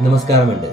नमस्कार मंडळी.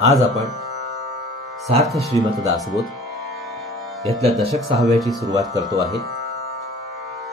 आज आपण सार्थ श्रीमत दासबोध यातल्या दशक 6व्याची सुरुवात करतो आहे.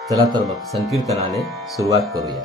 चला तर मग संकीर्तनाने सुरुवात करूया.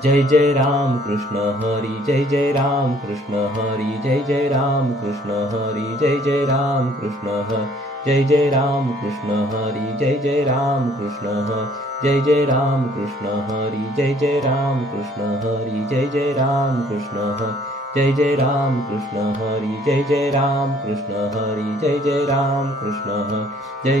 जय जय राम कृष्ण हरी, जय जय राम कृष्ण हरी, जय जय राम कृष्ण हरी, जय जय राम कृष्ण हरी, जय जय राम कृष्ण हरी, जय जय राम कृष्ण हरी, जय जय राम कृष्ण हरी, जय जय राम कृष्ण हरी, जय जय राम कृष्ण हरी, जय जय राम कृष्ण हरी, जय जय राम कृष्ण हरी, जय जय राम कृष्ण हरी, जय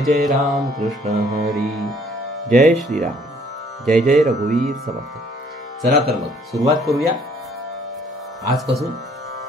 जय राम कृष्ण हरी. जय श्रीराम. जय जय रघुवीर समर्थ. चला तर मग सुरुवात करूया. आजपासून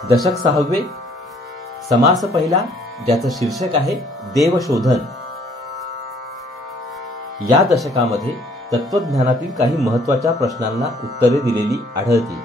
दशक 6वे, समास पहिला, ज्याचं शीर्षक आहे देवशोधन. या दशकामध्ये तत्वज्ञानातील काही महत्त्वाच्या प्रश्नांना उत्तरे दिलेली आढळतील.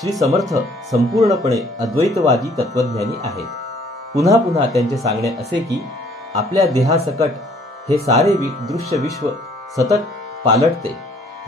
श्री समर्थ संपूर्णपणे अद्वैतवादी तत्वज्ञानी आहेत. पुन्हा पुन्हा त्यांचे सांगणे असे की आपल्या देहासकट हे सारे दृश्य विश्व सतत पालटते,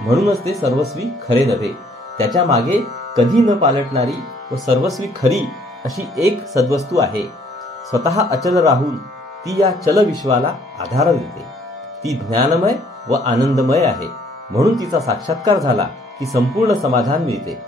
म्हणूनच ते सर्वस्वी खरे नव्हे. त्याच्या मागे कधी न पालटणारी व सर्वस्वी खरी अशी एक सद्वस्तू आहे. स्वतः अचल राहून ती या चल विश्वाला आधार देते. ती ज्ञानमय व आनंदमय आहे, म्हणून तिचा साक्षात्कार झाला की संपूर्ण समाधान मिळते.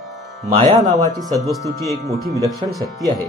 माया नावाची सद्वस्तूची एक मोठी विलक्षण शक्ती आहे.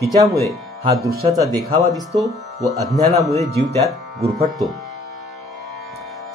तिच्यामुळे हा दृश्याचा देखावा दिसतो व अज्ञानामुळे जीव त्यात गुरफटतो.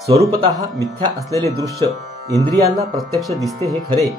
स्वरूपतः मिथ्या असलेले दृश्य इंद्रियांना प्रत्यक्ष दिसते हे खरे,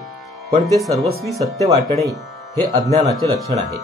पण ते सर्वस्वी सत्य वाटणे हे अज्ञानाचे लक्षण आहे.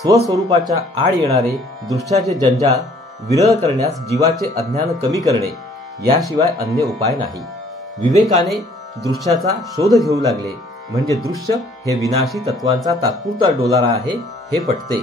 स्वस्वरूपाच्या आड येणारे दृश्याचे जंजाळ विरळ करण्यास जीवाचे अज्ञान कमी करणे याशिवाय अन्य उपाय नाही. विवेकाने दृश्याचा शोध घेऊ लागले म्हणजे दृश्य हे विनाशी तत्वांचा तात्पुरता डोलारा आहे हे पटते.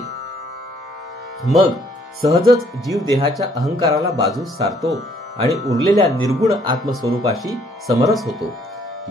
मग सहजच जीव देहाच्या अहंकाराला बाजूस सारतो आणि उरलेल्या निर्गुण आत्मस्वरूपाशी समरस होतो.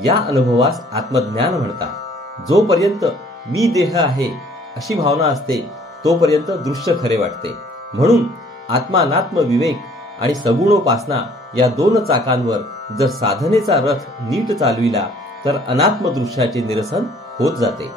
या अनुभवास आत्मज्ञान म्हणतात. जोपर्यंत मी देह आहे अशी भावना असते तोपर्यंत दृश्य खरे वाटते. म्हणून आत्मानात्म विवेक आणि सगुणोपासना या दोन चाकांवर जर साधनेचा रथ नीट चालविला तर अनात्म दृश्याचे निरसन होत जाते.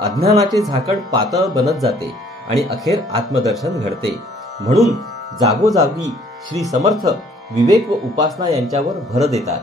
अज्ञानाचे झाकण पातळ बनत जाते आणि अखेर आत्मदर्शन घडते. म्हणून जागोजागी श्री समर्थ विवेक व उपासना यांच्यावर भर देतात.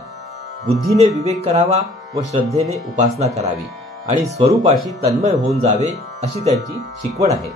बुद्धीने विवेक करावा व श्रद्धेने उपासना करावी आणि स्वरूपाशी तन्मय होऊन जावे अशी त्यांची शिकवण आहे.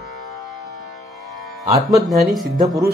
आत्मज्ञानी सिद्ध पुरुष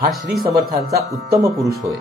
हा श्री समर्थांचा उत्तम पुरुष होय.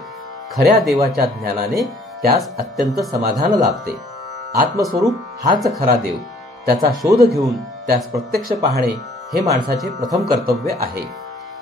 खऱ्या देवाच्या ज्ञानाने त्यास अत्यंत समाधान लाभते. आत्मस्वरूप हाच खरा देव. त्याचा शोध घेऊन त्यास प्रत्यक्ष पाहणे हे माणसाचे प्रथम कर्तव्य आहे.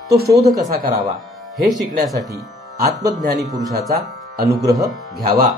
तो शोध कसा करावा हे शिकण्यासाठी आत्मज्ञानी पुरुषाचा अनुग्रह घ्यावा.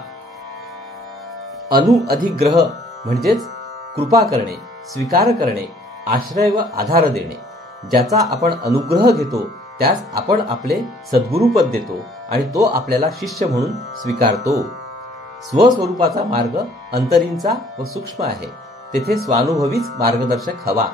अधिग्रह म्हणजेच कृपा करणे, स्वीकार करणे, आश्रय व आधार देणे. ज्याचा आपण अनुग्रह घेतो त्यास आपण आपले सद्गुरुपद देतो आणि तो आपल्याला शिष्य म्हणून स्वीकारतो. स्वस्वरूपाचा मार्ग अंतरींचा व सूक्ष्म आहे. तेथे स्वानुभवीच मार्गदर्शक हवा.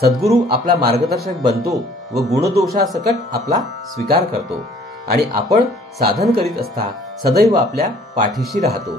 सद्गुरू आपला मार्गदर्शक बनतो व गुणदोषासकट आपला स्वीकार करतो आणि आपण साधन करीत असता सदैव आपल्या पाठीशी राहतो.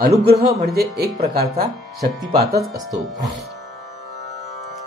अनुग्रह म्हणजे एक प्रकारचा शक्तिपातच असतो.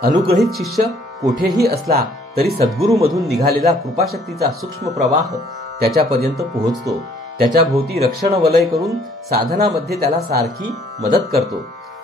अनुग्रहित शिष्य कोठेही असला तरी सद्गुरूमधून निघालेला कृपाशक्तीचा सूक्ष्म प्रवाह त्याच्यापर्यंत पोहोचतो. त्याच्या भोवती रक्षण वलय करून साधनामध्ये त्याला सारखी मदत करतो.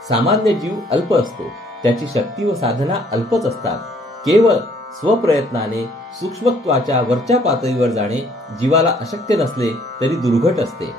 सामान्य जीव अल्प असतो. त्याची शक्ती व साधना अल्पच असतात. केवळ स्वप्रयत्नाने सूक्ष्मत्वाच्या वरच्या पातळीवर जाणे जीवाला अशक्य नसले तरी दुर्घट असते.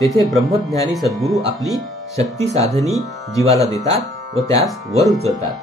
तेथे ब्रह्मज्ञानी सद्गुरू आपली शक्ती साधनी जीवाला देतात व त्यास वर उचलतात.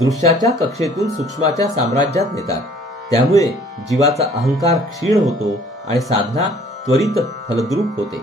दृश्याच्या कक्षेतून सूक्ष्माच्या साम्राज्यात नेतात. त्यामुळे जीवाचा अहंकार क्षीण होतो आणि साधना त्वरित फलद्रूप होते.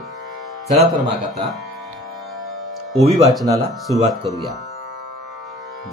चला तर मग आता ओवी वाचनाला सुरुवात करूया.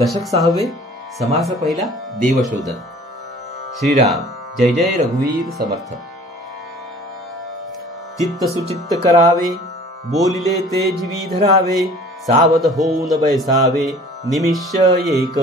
दशक 6वे, समास पहिला, देवशोधन. श्रीराम. जय जय रघुवीर समर्थ. चित्त सुचित्त करावे, बोलिले ते जीवी धरावे, सावध होऊन बैसावे, निमिष्य एक.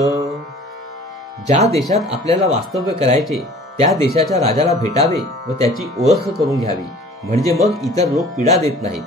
ज्या देशात आपल्याला वास्तव्य करायचे त्या देशाच्या राजाला भेटावे व त्याची ओळख करून घ्यावी, म्हणजे मग इतर लोक पीडा देत नाहीत.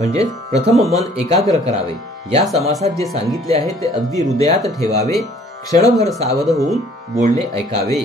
म्हणजे प्रथम मन एकाग्र करावे या समासात जे सांगितले आहे ते अगदी हृदयात ठेवावे, क्षणभर सावध होऊन बोलणे ऐकावे.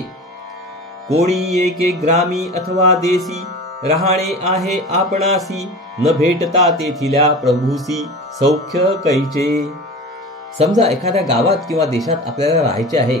कोणी एके ग्रामी अथवा देसी, राहणे आहे आपणासी, न भेटता तेथिल्या प्रभूसी, सौख्य कैचे. समजा एखाद्या गावात किंवा देशात आपल्याला राहायचे आहे,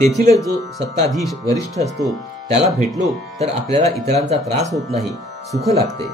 तेथील जो सत्ताधीश वरिष्ठ असतो त्याला भेटलो तर आपल्याला इतरांचा त्रास होत नाही, सुख लागते.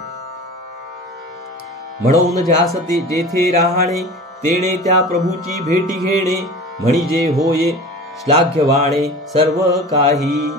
म्हणून ज्यास ते जेथे राहणे, तेणे त्या प्रभूची भेटी घेणे, म्हणजे होये श्लाघ्यवाणे सर्व काही.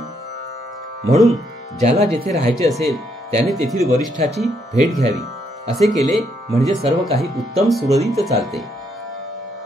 म्हणून ज्याला जेथे राहायचे असेल त्याने तेथील वरिष्ठाची भेट घ्यावी. असे केले म्हणजे सर्व काही उत्तम सुरळीत चालते.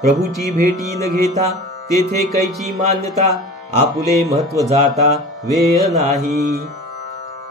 प्रभूची भेटी न घेता तेथे कैची मान्यता, आपुले महत्व जाता वेळ नाही.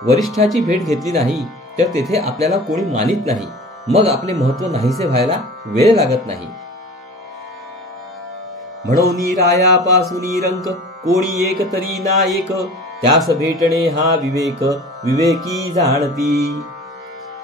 वरिष्ठाची भेट घेतली नाही तर तेथे आपल्याला कोणी मानित नाही, मग आपले महत्व नाहीसे व्हायला वेळ लागत नाही. म्हणून रायापासून रंक, कोणी एक तरी नायक, त्यास भेटणे हा विवेक, विवेकी जाणती.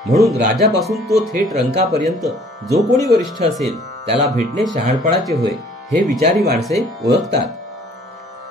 म्हणून राजापासून तो थेट रंकापर्यंत जो कोणी वरिष्ठ असेल त्याला भेटणे शहाणपणाचे होय, हे विचारी माणसे ओळखतात.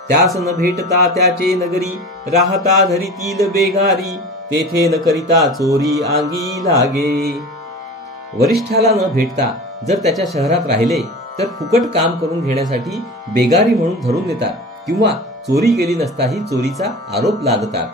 त्यास न भेटता त्याचे नगरी, राहता धरीतील बेगारी, तेथे न करिता चोरी अंगी लागे. वरिष्ठाला न भेटता जर त्याच्या शहरात राहिले तर फुकट काम करून घेण्यासाठी बेगारी म्हणून धरून नेतात किंवा चोरी गेली नसताही चोरीचा आरोप लादतात.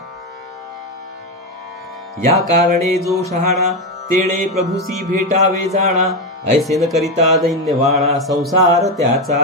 या कारणे जो शहाणा, तेणे प्रभूसी भेटावे जाणा, ऐसे न करिता दैन्यवाणा संसार त्याचा.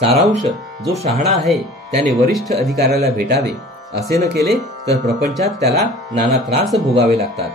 सारांश, जो शहाणा आहे त्याने वरिष्ठ अधिकाऱ्याला भेटावे, असे न केले तर प्रपंचात त्याला नाना त्रास भोगावे लागतात.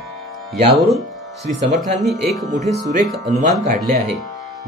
यावरून श्री समर्थांनी एक मोठे सुरेख अनुमान काढले आहे.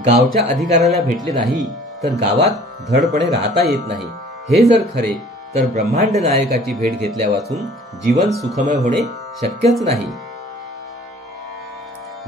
गावच्या अधिकाऱ्याला भेटले नाही तर गावात धडपणे राहता येत नाही. हे जर खरे तर ब्रह्मांड नायकाची भेट घेतल्या वाचून जीवन सुखमय होणे शक्यच नाही.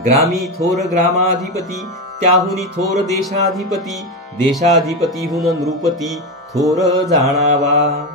ग्रामी थोर ग्रामाधिपती, त्याहुनी थोर देशाधिपती, देशाधिपतीहून नृपती थोर जाणावा.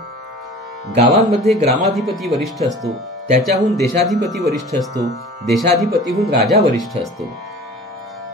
गावांमध्ये ग्रामाधिपती वरिष्ठ असतो, त्याच्याहून देशाधिपती वरिष्ठ असतो, देशाधिपतीहून राजा वरिष्ठ असतो.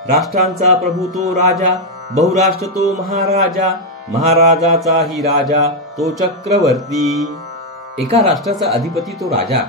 राष्ट्रांचा प्रभू तो राजा, बहुराष्ट्र तो महाराजा, महाराजाचाही राजा तो चक्रवर्ती. एका राष्ट्राचा अधिपती तो राजा,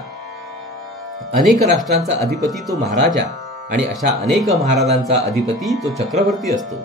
अनेक राष्ट्रांचा अधिपती तो महाराजा आणि अशा अनेक महाराजांचा अधिपती तो चक्रवर्ती असतो.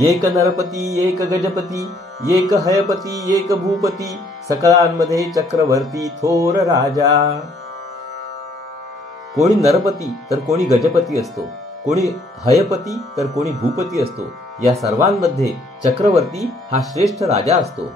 एक नरपती, एक गजपती, एक हयपती, एक भूपती, सकळांमध्ये चक्रवर्ती थोर राजा. कोणी नरपती तर कोणी गजपती असतो, कोणी हयपती तर कोणी भूपती असतो. या सर्वांमध्ये चक्रवर्ती हा श्रेष्ठ राजा असतो.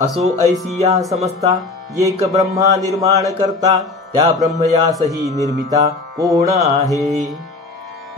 असो ऐसी या समजता, एक ब्रह्मा निर्माण करता, त्या ब्रह्मयासही निर्मिता कोण आहे.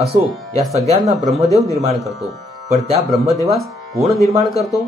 असो, या सगळ्यांना ब्रह्मदेव निर्माण करतो, पण त्या ब्रह्मदेवास कोण निर्माण करतो.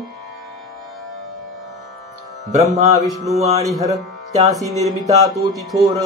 ब्रह्मा विष्णू आणि हर, त्यासी निर्मिता तोची थोर,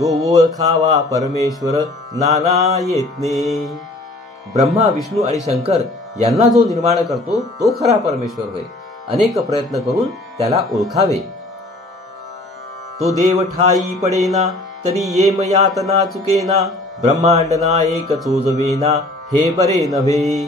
तो ओळखावा परमेश्वर नाना येतने. ब्रह्मा विष्णू आणि शंकर यांना जो निर्माण करतो तो खरा परमेश्वर होय. अनेक प्रयत्न करून त्याला ओळखावे. तो देव ठाई पडेना, तरी येम यातना चुकेना, ब्रह्मांड नायक चोजवेना हे बरे नव्हे.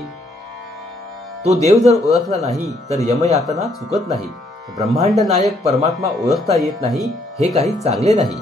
तो देव जर ओळखला नाही तर यमयातना चुकत नाही. ब्रह्मांड नायक परमात्मा ओळखता येत नाही हे काही चांगले नाही.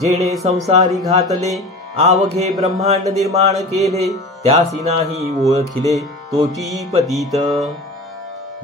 जेणे संसारी घातले, आवघे ब्रह्मांड निर्माण केले, त्यासी नाही ओळखिले तोची पतित.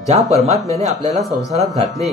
ज्या परमात्म्याने आपल्याला संसारात घातले,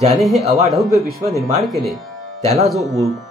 ज्याने हे अवाढव्य विश्व निर्माण केले, त्याला जो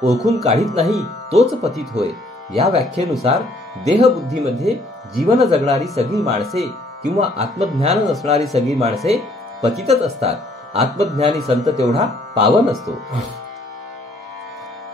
ओळखून काढीत नाही तोच पतित होय. या व्याख्येनुसार देहबुद्धीमध्ये जीवन जगणारी सगळी माणसे किंवा आत्मज्ञान नसणारी सगळी माणसे पतितच असतात. आत्मज्ञानी संत तेवढा पावन असतो.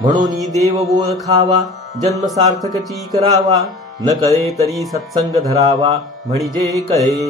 म्हणून देव ओळखावा, जन्म सार्थकची करावा, न कळे तरी सत्संग धरावा, म्हणजे कळे.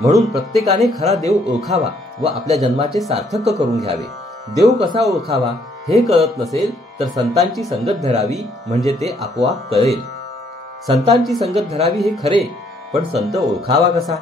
म्हणून प्रत्येकाने खरा देव ओळखावा व आपल्या जन्माचे सार्थक करून घ्यावे. देव कसा ओळखावा हे कळत नसेल तर संतांची संगत धरावी, म्हणजे ते आपोआप कळेल. संतांची संगत धरावी हे खरे, पण संत ओळखावा कसा,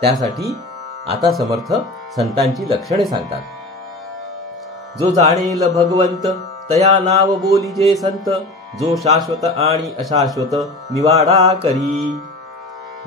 त्यासाठी आता समर्थ संतांची लक्षणे सांगतात. जो जाणेल भगवंत, तया नाव बोलीजे संत, जो शाश्वत आणि अशाश्वत निवाडा करी.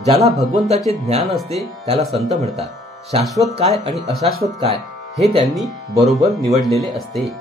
ज्याला भगवंताचे ज्ञान असते त्याला संत म्हणतात. शाश्वत काय आणि अशाश्वत काय हे त्यांनी बरोबर निवडलेले असते.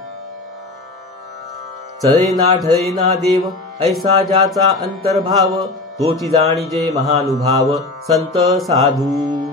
चळेना ढळेना देव, ऐसा ज्याचा अंतर्भाव, तोची जाणीजे महानुभाव संत साधू.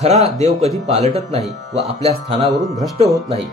खरा देव कधी पालटत नाही व आपल्या स्थानावरून भ्रष्ट होत नाही.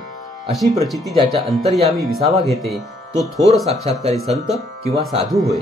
अशी प्रचिती ज्याच्या अंतर्यामी विसावा घेते तो थोर साक्षात्कारी संत किंवा साधू होय.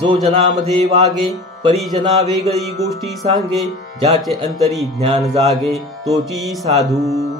जो जनामध्ये वागे, परिजना वेगळी गोष्टी सांगे, ज्याचे अंतरी ज्ञान जागे, तोची साधू.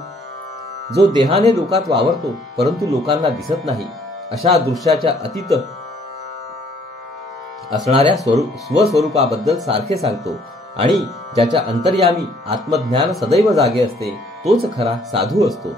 जो देहाने लोकात वावरतो परंतु लोकांना दिसत नाही, अशा दृश्याच्या अतीत असणाऱ्या स्वस्वरूपाबद्दल सारखे सांगतो आणि ज्याच्या अंतर्यामी आत्मज्ञान सदैव जागे असते तोच खरा साधू असतो.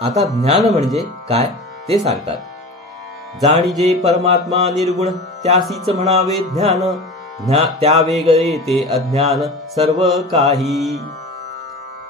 आता ज्ञान म्हणजे काय ते सांगतात. जाणीजे परमात्मा निर्गुण, त्यासीच म्हणावे ज्ञान, त्या वेगळे ते अज्ञान सर्व काही.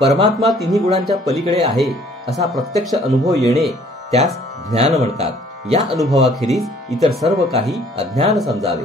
परमात्मा तिन्ही गुणांच्या पलीकडे आहे असा प्रत्यक्ष अनुभव येणे त्यास ज्ञान म्हणतात. या अनुभवाखेरीज इतर सर्व काही अज्ञान समजावे.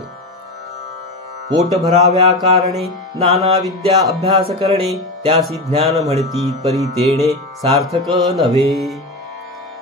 पोट भराव्या कारणे नाना विद्या अभ्यास करणे, त्यासी ज्ञान म्हणती परी तेणे सार्थक नव्हे.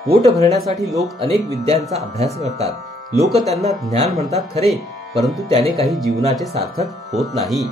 पोट भरण्यासाठी लोक अनेक विद्यांचा अभ्यास करतात. लोक त्यांना ज्ञान म्हणतात खरे, परंतु त्याने काही जीवनाचे सार्थक होत नाही.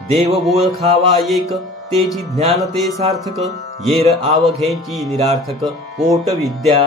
देव बोळ खावा एक, तेची ज्ञान ते सार्थक, येर आवघेची निरार्थक पोट विद्या.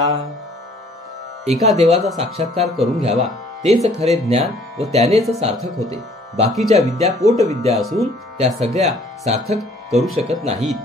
एका देवाचा साक्षात्कार करून घ्यावा तेच खरे ज्ञान व त्यानेच सार्थक होते. बाकीच्या विद्या पोट विद्या असून त्या सगळ्या सार्थक करू शकत नाहीत.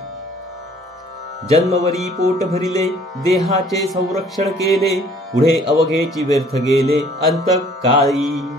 जन्मवरी पोट भरिले, देहाचे संरक्षण केले, पुढे अवघेची व्यर्थ गेले अंतकाळी.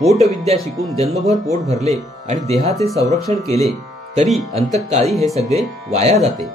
पोट विद्या शिकून जन्मभर पोट भरले आणि देहाचे संरक्षण केले तरी अंतकाळी हे सगळे वाया जाते.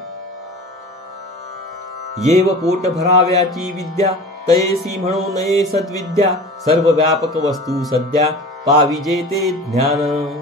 येव पोट भराव्याची विद्या, तयेसी म्हणू नये सद्विद्या, सर्व व्यापक वस्तू सध्या पाविजे ते ज्ञान.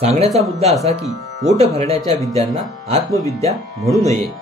सांगण्याचा मुद्दा असा की पोट भरण्याच्या विद्यांना आत्मविद्या म्हणू नये.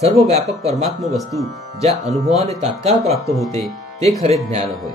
सर्व व्यापक परमात्म वस्तू ज्या अनुभवाने तात्काळ प्राप्त होते ते खरे ज्ञान होय.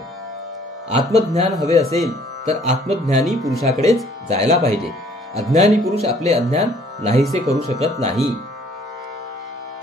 आत्मज्ञान हवे असेल तर आत्मज्ञानी पुरुषाकडेच जायला पाहिजे. अज्ञानी पुरुष आपले अज्ञान नाहीसे करू शकत नाही.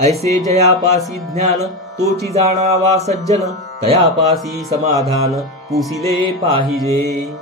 ऐसे जयापासी ज्ञान, तोची जाणावा सज्जन, तयापासी समाधान पुसिले पाहिजे.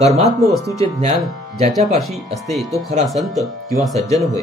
परमात्म वस्तूचे ज्ञान ज्याच्यापाशी असते तो खरा संत किंवा सज्जन होय.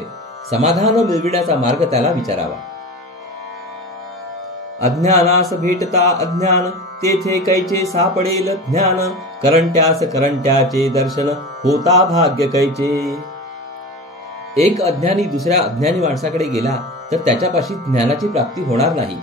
समाधान मिळविण्याचा मार्ग त्याला विचारावा. अज्ञानास भेटता अज्ञान, तेथे कैचे सापडेल ज्ञान, करंट्यास करंट्याचे दर्शन, होता भाग्य कैचे. एक अज्ञानी दुसऱ्या अज्ञानी माणसाकडे गेला तर त्याच्यापाशी ज्ञानाची प्राप्ती होणार नाही.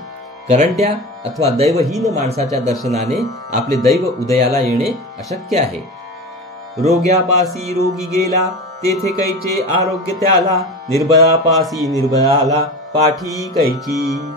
करंट्या अथवा दैवहीन माणसाच्या दर्शनाने आपले दैव उदयाला येणे अशक्य आहे. रोग्यापासी रोगी गेला, तेथे कैचे आरोग्य त्याला, निर्बळापासी निर्बळाला पाठी कैची.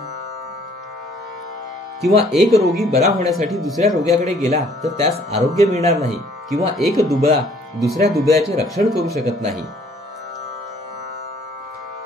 किंवा एक रोगी बरा होण्यासाठी दुसऱ्या रोग्याकडे गेला तर त्यास आरोग्य मिळणार नाही. किंवा एक दुबळा दुसऱ्या दुबळ्याचे रक्षण करू शकत नाही.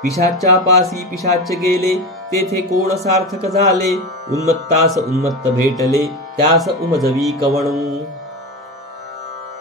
पिशाच्या पासी पिशाच गेले, तेथे कोण सार्थक झाले, उन्मत्तास उन्मत्त भेटले, त्यास उमजवी कवणू.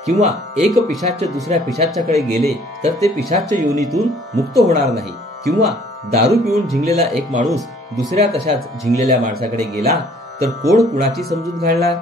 किंवा एक पिशाच दुसऱ्या पिशाच्याकडे गेले तर ते पिशाच योनीतून मुक्त होणार नाही. किंवा दारू पिऊन झिंगलेला एक माणूस दुसऱ्या तशाच झिंगलेल्या माणसाकडे गेला तर कोण कुणाची समजूत घालणार.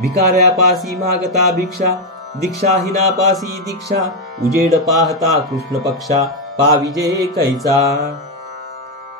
भिकाऱ्यापासी मागता भिक्षा, दीक्षाहीनापासी दीक्षा, उजेड पाहता कृष्ण पक्षा, पाविजे कैचा.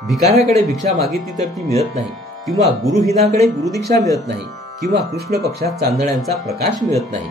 भिकाऱ्याकडे भिक्षा मागितली तर ती मिळत नाही. किंवा गुरुहीनाकडे गुरुदीक्षा मिळत नाही. किंवा कृष्ण पक्षात चांदण्यांचा प्रकाश मिळत नाही.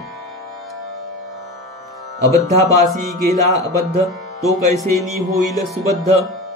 अबद्धापासी गेला अबद्ध, तो कैसेनी होईल सुबद्ध,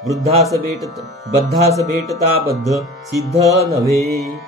बद्धास भेटता बद्ध सिद्ध नव्हे.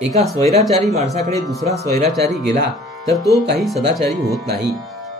एका स्वैराचारी माणसाकडे दुसरा स्वैराचारी गेला तर तो काही सदाचारी होत नाही.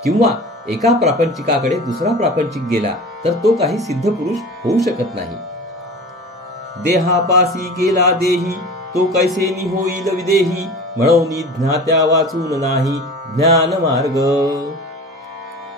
किंवा एका प्रापंचिकाकडे दुसरा प्रापंचिक गेला तर तो काही सिद्ध पुरुष होऊ शकत नाही. देहापासी गेला देही, तो कैसेनी होईल विदेही, म्हणून ज्ञात्या वाचून नाही ज्ञान मार्ग.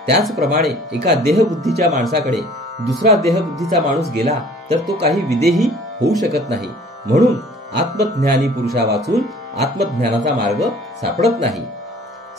त्याचप्रमाणे एका देहबुद्धीच्या माणसाकडे दुसरा देहबुद्धीचा माणूस गेला तर तो काही विदेही होऊ शकत नाही. म्हणून आत्मज्ञानी पुरुषा वाचून आत्मज्ञानाचा मार्ग सापडत नाही.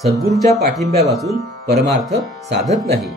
सद्गुरूच्या पाठिंब्या वाचून परमार्थ साधत नाही.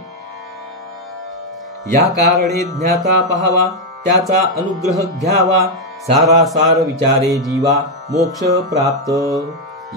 या कारणे ज्ञाता पहावा त्याचा अनुग्रह घ्यावा. सारासार विचारे जीवा मोक्ष प्राप्त.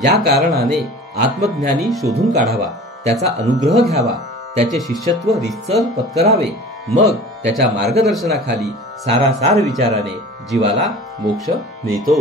या कारणाने आत्मज्ञानी शोधून काढावा, त्याचा अनुग्रह घ्यावा, त्याचे शिष्यत्व रितसर पत्करावे. मग त्याच्या मार्गदर्शनाखाली सारासार विचाराने जीवाला मोक्ष मिळतो.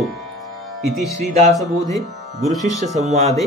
इति श्रीदासबोधे गुरुशिष्य संवादे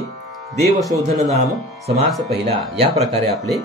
देवशोधन नाम समास पहिला. या प्रकारे आपले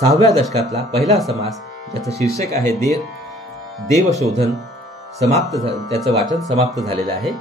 6व्या दशकातला पहिला समास, ज्याचं शीर्षक आहे देवशोधन, त्याचं वाचन समाप्त झालेलं आहे.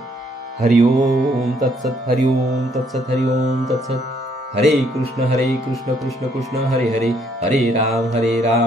हरिओम तत्सत, हरिओम तत्सत, हरिओम तत्सत. हरे कृष्ण कृष्ण कृष्ण हरे हरे, हरे राम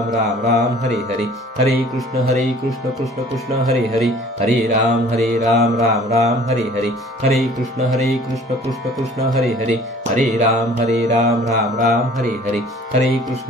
राम राम हरे हरे, हरे कृष्ण कृष्ण कृष्ण हरे हरे, हरे राम राम राम हरे हरे, हरे कृष्ण कृष्ण कृष्ण हरे हरे, हरे राम राम राम हरे हरे, हरे कृष्ण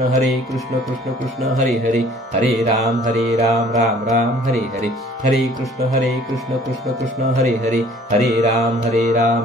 कृष्ण कृष्ण हरे हरे, हरे राम राम राम हरे हरे, हरे कृष्ण कृष्ण कृष्ण हरे हरे, हरे राम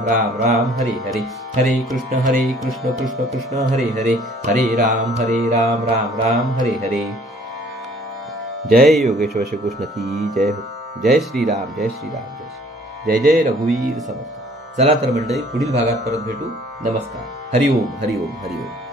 राम राम हरे हरे, हरे कृष्ण कृष्ण कृष्ण हरे हरे, हरे राम राम राम हरे हरे. जय योगेश्वर श्री कृष्ण की जय हो. जय श्रीराम, जय श्रीराम, जय जय रघुवीर समर्थ. चला तर मंडळी, पुढील भागात परत भेटू. नमस्कार. हरिओम हरिओम हरिओम.